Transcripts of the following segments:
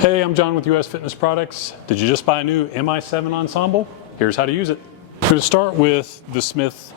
Hey, I'm John with US Fitness Products. Did you just buy a new Mi7 ensemble? Here's how to use it. We're going to start with the Smith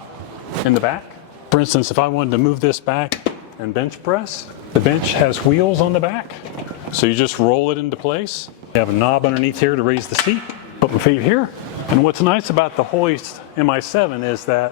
in the back. For instance, if I wanted to move this back and bench press, the bench has wheels on the back, so you just roll it into place. You have a knob underneath here to raise the seat. Put my feet here. And what's nice about the Hoist Mi7 is that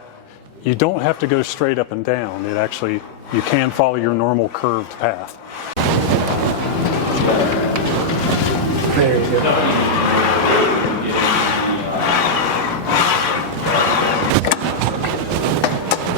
you don't have to go straight up and down. You can follow your normal curved path. There you go.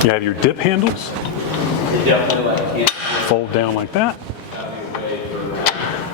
You have your dip handles. Fold down like that.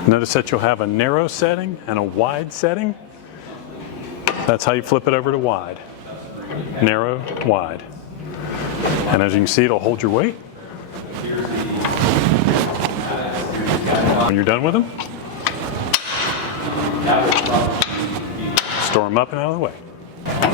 Notice that you'll have a narrow setting and a wide setting. That's how you flip it over to wide. Narrow, wide. And as you can see, it'll hold your weight. When you're done with them, store them up and out of the way.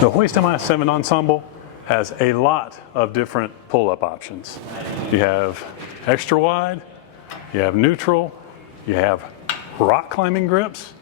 The Hoist Mi7 ensemble has a lot of different pull-up options. You have extra wide, you have neutral, you have rock climbing grips,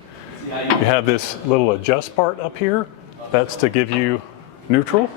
you have this little adjust part up here, that's to give you neutral,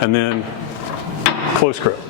and then close grip.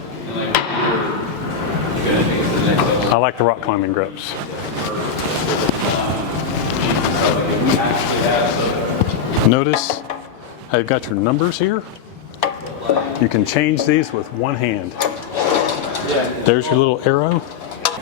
I like the rock climbing grips. Notice how you've got your numbers here. You can change these with one hand. There's your little arrow.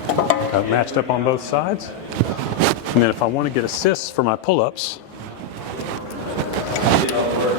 Got it matched up on both sides. And then if I want to get assists for my pull-ups,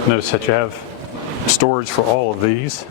notice that you have storage for all of these.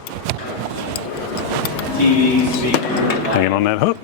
Hanging on that hook.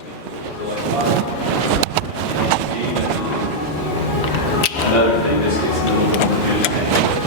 Another thing, this gets a little more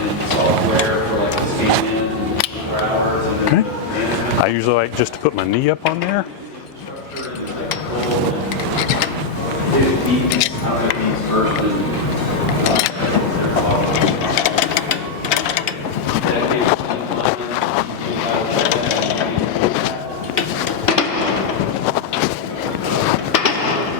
good software for like scanning and hours. Okay. I usually like just to put my knee up on there.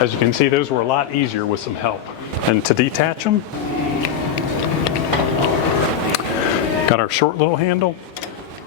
As you can see, those were a lot easier with some help. And to detach them, got our short little handle.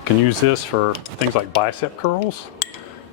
Can use this for things like bicep curls.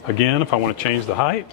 Again, if I want to change the height,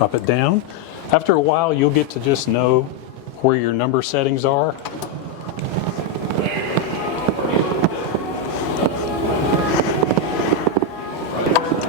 up it down. After a while, you'll get to just know where your number settings are.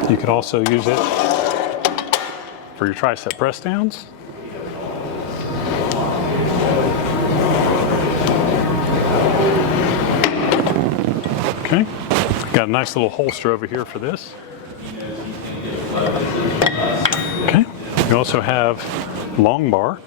You could also use it for your tricep press downs. Okay, got a nice little holster over here for this. Okay, you also have long bar.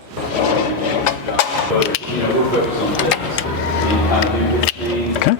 Okay,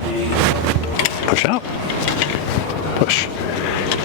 push out, push.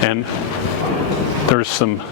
And there's some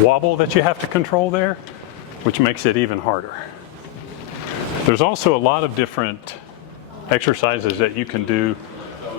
wobble that you have to control there, which makes it even harder. There's also a lot of different exercises that you can do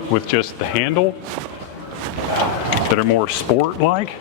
with just the handle that are more sport-like.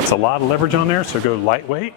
It's a lot of leverage on there, so go lightweight.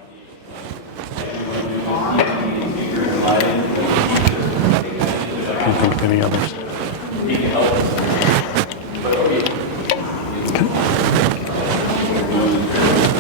Can't think of any others.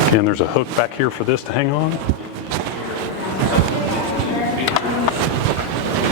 Again, there's a hook back here for this to hang on.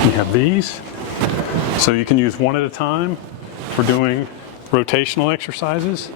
You have these, so you can use one at a time for doing rotational exercises.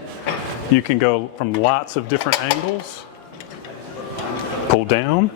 You can go from lots of different angles, pull down,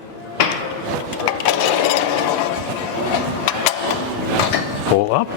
pull up.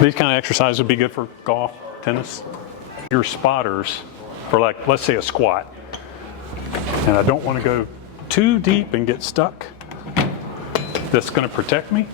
These kind of exercises would be good for golf, tennis. Your spotters for, like, let's say a squat, and I don't want to go too deep and get stuck. That's going to protect me.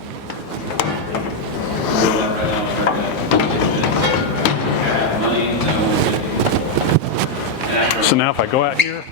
So now if I go out here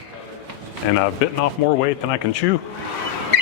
and I've bitten off more weight than I can chew,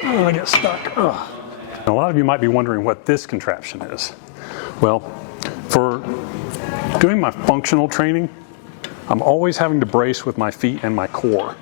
I get stuck. Ugh. A lot of you might be wondering what this contraption is. Well, for doing my functional training, I'm always having to brace with my feet and my core,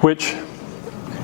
which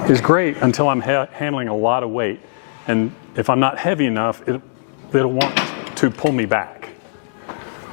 is great until I'm handling a lot of weight. And if I'm not heavy enough, it'll want to pull me back.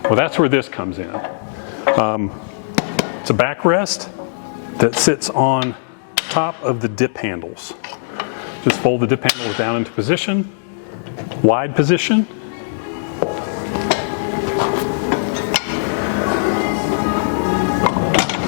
Well, that's where this comes in. It's a backrest that sits on top of the dip handles. Just fold the dip handles down into position, wide position.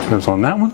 Goes on that one.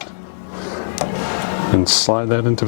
And slide that into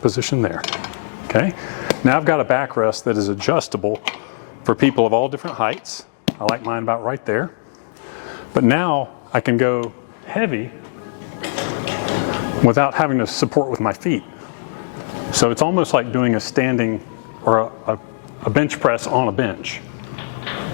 position there. Okay? Now I've got a backrest that is adjustable for people of all different heights. I like mine about right there. But now I can go heavy without having to support with my feet. So it's almost like doing a standing or a bench press on a bench,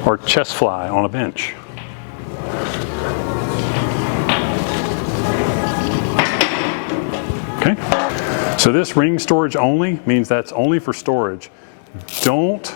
or chest fly on a bench. Okay, so this ring storage only means that's only for storage. Don't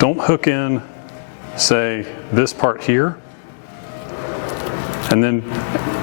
hook in, say, this part here, and then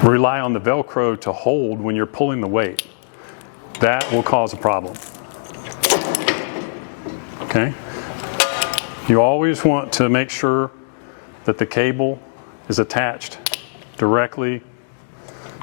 rely on the Velcro to hold when you're pulling the weight. That will cause a problem. Okay? You always want to make sure that the cable is attached directly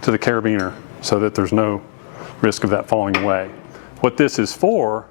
to the carabiner so that there's no risk of that falling away. What this is for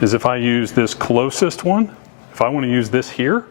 is if I use this closest one, if I want to use this here,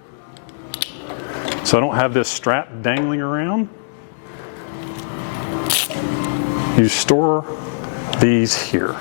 so I don't have this strap dangling around, you store these here.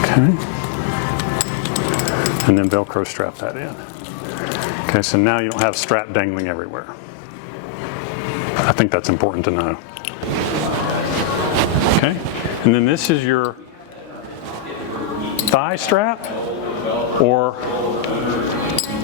Okay. And then Velcro strap that in. Okay, so now you don't have strap dangling everywhere. I think that's important to know. Okay, and then this is your thigh strap or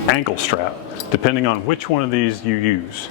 ankle strap, depending on which one of these you use.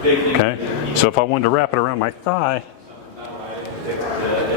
Okay, so if I wanted to wrap it around my thigh,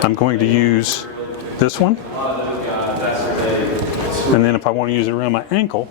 I'm going to use this one. And then if I want to use it around my ankle,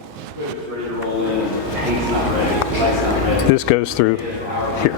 this goes through here.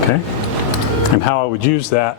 Okay, and how I would use that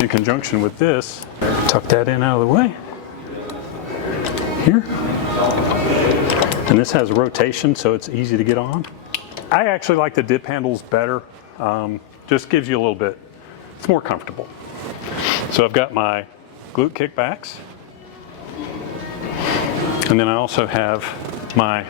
in conjunction with this, tuck that in out of the way, here. And this has rotation, so it's easy to get on. I actually like the dip handles better. Just gives you a little bit, it's more comfortable. So I've got my glute kickbacks. And then I also have my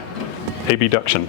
abduction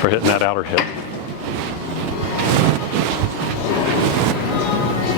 for hitting that outer hip.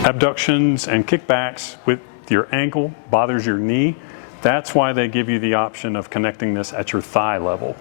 Abductions and kickbacks with your ankle bothers your knee. That's why they give you the option of connecting this at your thigh level.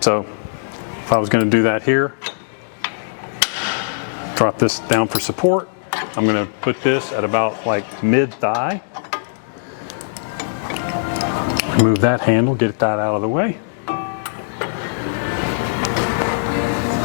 So if I was going to do that here, drop this down for support. I'm going to put this at about like mid-thigh. Remove that handle, get that out of the way.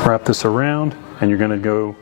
Wrap this around, and you're going to go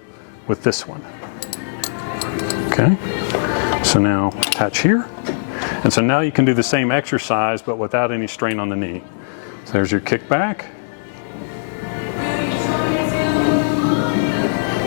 with this one. Okay, so now attach here. And so now you can do the same exercise, but without any strain on the knee. So there's your kickback.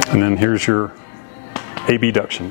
And then here's your abduction.